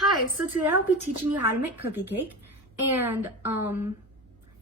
Hi, so today I'll be teaching you how to make cookie cake, and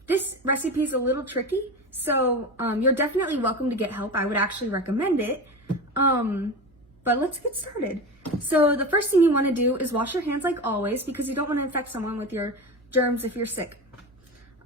this recipe is a little tricky, so you're definitely welcome to get help. I would actually recommend it, but let's get started. So the first thing you want to do is wash your hands like always, because you don't want to infect someone with your germs if you're sick.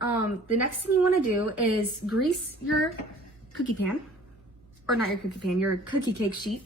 The next thing you want to do is grease your cookie pan, or not your cookie pan, your cookie cake sheet.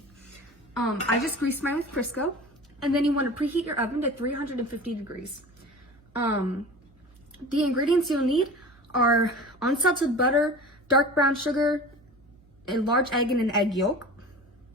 I just greased mine with Crisco. And then you want to preheat your oven to 350 degrees. The ingredients you'll need are unsalted butter, dark brown sugar, a large egg and an egg yolk,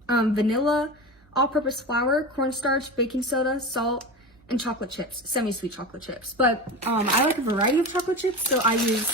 vanilla, all-purpose flour, cornstarch, baking soda, salt, and chocolate chips, semi-sweet chocolate chips. But I like a variety of chocolate chips, so I use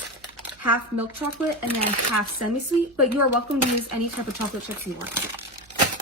half milk chocolate and then half semi-sweet, but you are welcome to use any type of chocolate chips you want.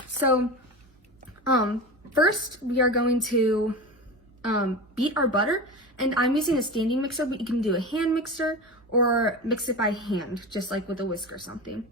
So, first, we are going to beat our butter, and I'm using a standing mixer, but you can do a hand mixer or mix it by hand, just like with a whisk or something.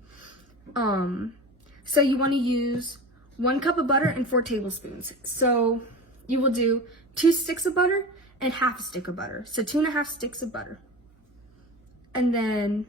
So you want to use 1 cup of butter and 4 tablespoons. So you will do 2 sticks of butter and half a stick of butter. So 2.5 sticks of butter. And then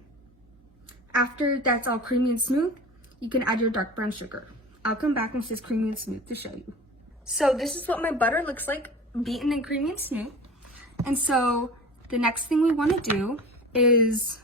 after that's all creamy and smooth, you can add your dark brown sugar. I'll come back once it's creamy and smooth to show you. So this is what my butter looks like, beaten and creamy and smooth. And so the next thing we want to do is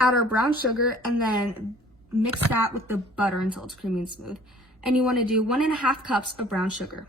add our brown sugar and then mix that with the butter until it's creamy and smooth. And you want to do 1.5 cups of brown sugar.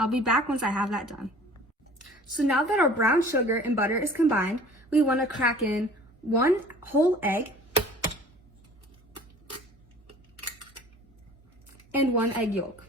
I'll be back once I have that done. So now that our brown sugar and butter is combined, we want to crack in 1 whole egg and 1 egg yolk.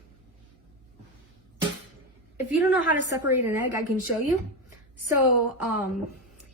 If you don't know how to separate an egg, I can show you. So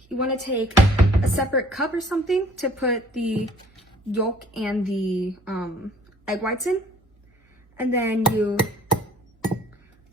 you want to take a separate cup or something to put the yolk and the egg whites in. And then you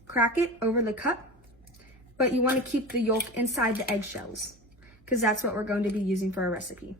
crack it over the cup. But you want to keep the yolk inside the eggshells, because that's what we're going to be using for our recipe.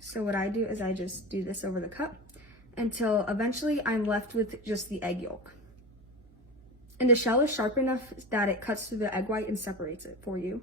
So what I do is I just do this over the cup until eventually I'm left with just the egg yolk. And the shell is sharp enough that it cuts through the egg white and separates it for you.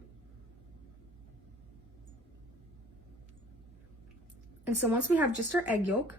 And so once we have just our egg yolk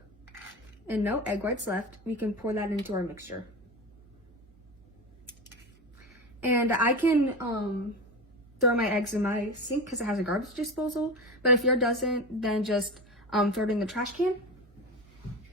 and no egg whites left, we can pour that into our mixture. And I can throw my eggs in my sink because it has a garbage disposal. But if yours doesn't, then just throw it in the trash can.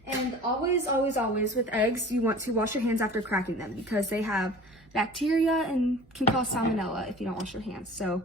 And always, always, always with eggs, you want to wash your hands after cracking them because they have bacteria and can cause salmonella if you don't wash your hands. So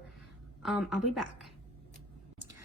I'll be back.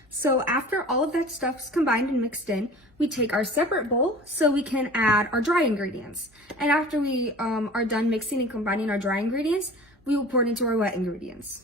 So after all of that stuff's combined and mixed in, we take our separate bowl so we can add our dry ingredients. And after we are done mixing and combining our dry ingredients, we will pour it into our wet ingredients.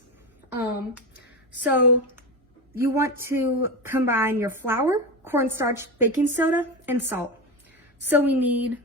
So you want to combine your flour, cornstarch, baking soda, and salt. So we need,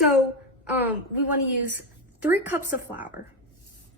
we want to use 3 cups of flour.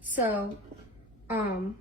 So, yeah,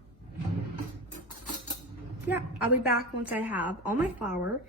I'll be back once I have all my flour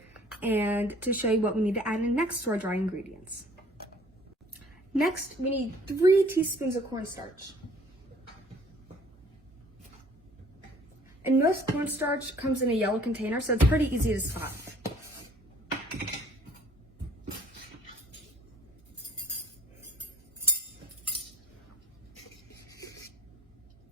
and to show you what we need to add in next to our dry ingredients. Next, we need 3 teaspoons of cornstarch. And most cornstarch comes in a yellow container, so it's pretty easy to spot.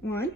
One,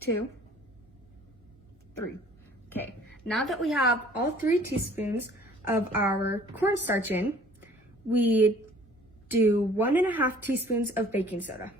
2, 3. Okay, now that we have all 3 teaspoons of our cornstarch in, we do 1.5 teaspoons of baking soda.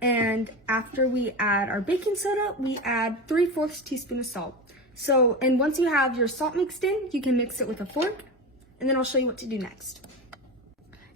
And after we add our baking soda, we add 3/4 teaspoon of salt. So, and once you have your salt mixed in, you can mix it with a fork, and then I'll show you what to do next.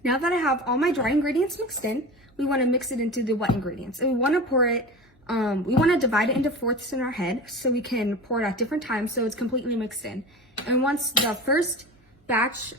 Now that I have all my dry ingredients mixed in, we want to mix it into the wet ingredients. And we want to pour it we want to divide it into fourths in our head so we can pour it at different times so it's completely mixed in. And once the first batch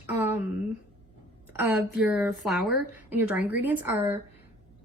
of your flour and your dry ingredients are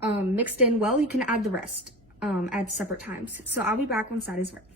mixed in well, you can add the rest at separate times. So I'll be back once that is ready.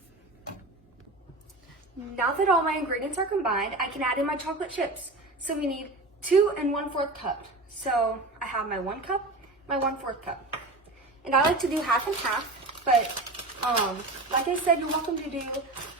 Now that all my ingredients are combined, I can add in my chocolate chips. So we need 2 1/4 cup. So I have my 1 cup, my 1/4 cup. And I like to do half and half, but like I said, you're welcome to do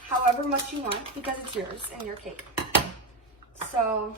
however much you want because it's yours and your cake. So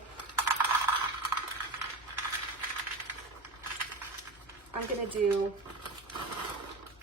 I'm gonna do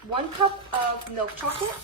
1 cup of milk chocolate,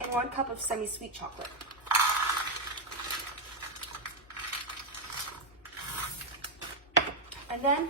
and 1 cup of semi-sweet chocolate. And then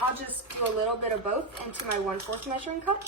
I'll just do a little bit of both into my 1/4 measuring cup.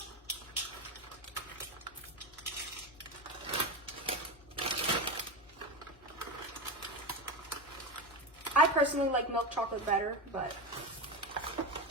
I personally like milk chocolate better, but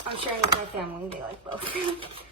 I'm sharing with my family, they like both.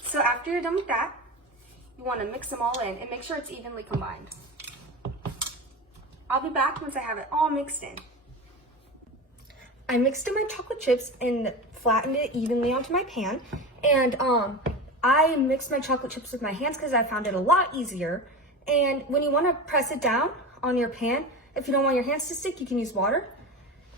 So after you're done with that, you want to mix them all in and make sure it's evenly combined. I'll be back once I have it all mixed in. I mixed in my chocolate chips and flattened it evenly onto my pan. And I mixed my chocolate chips with my hands because I found it a lot easier. And when you want to press it down on your pan, if you don't want your hands to stick, you can use water.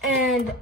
And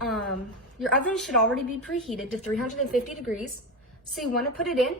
your oven should already be preheated to 350 degrees. So you want to put it in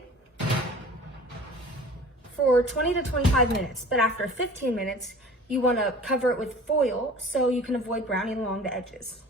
for 20 to 25 minutes. But after 15 minutes, you want to cover it with foil so you can avoid browning along the edges.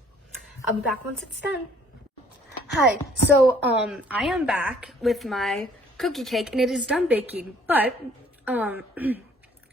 I'll be back once it's done. Hi, so I am back with my cookie cake and it is done baking, but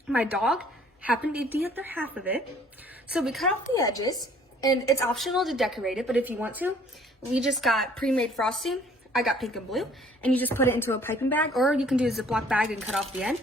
my dog happened to eat the other half of it. So we cut off the edges, and it's optional to decorate it, but if you want to, we just got pre-made frosting. I got pink and blue, and you just put it into a piping bag, or you can do a Ziploc bag and cut off the end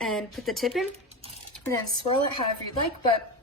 and put the tip in, and then swirl it however you'd like, but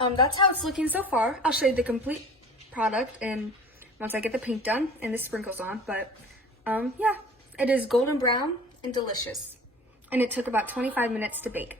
that's how it's looking so far. I'll show you the complete product and once I get the pink done and the sprinkles on, but yeah, it is golden brown and delicious, and it took about 25 minutes to bake.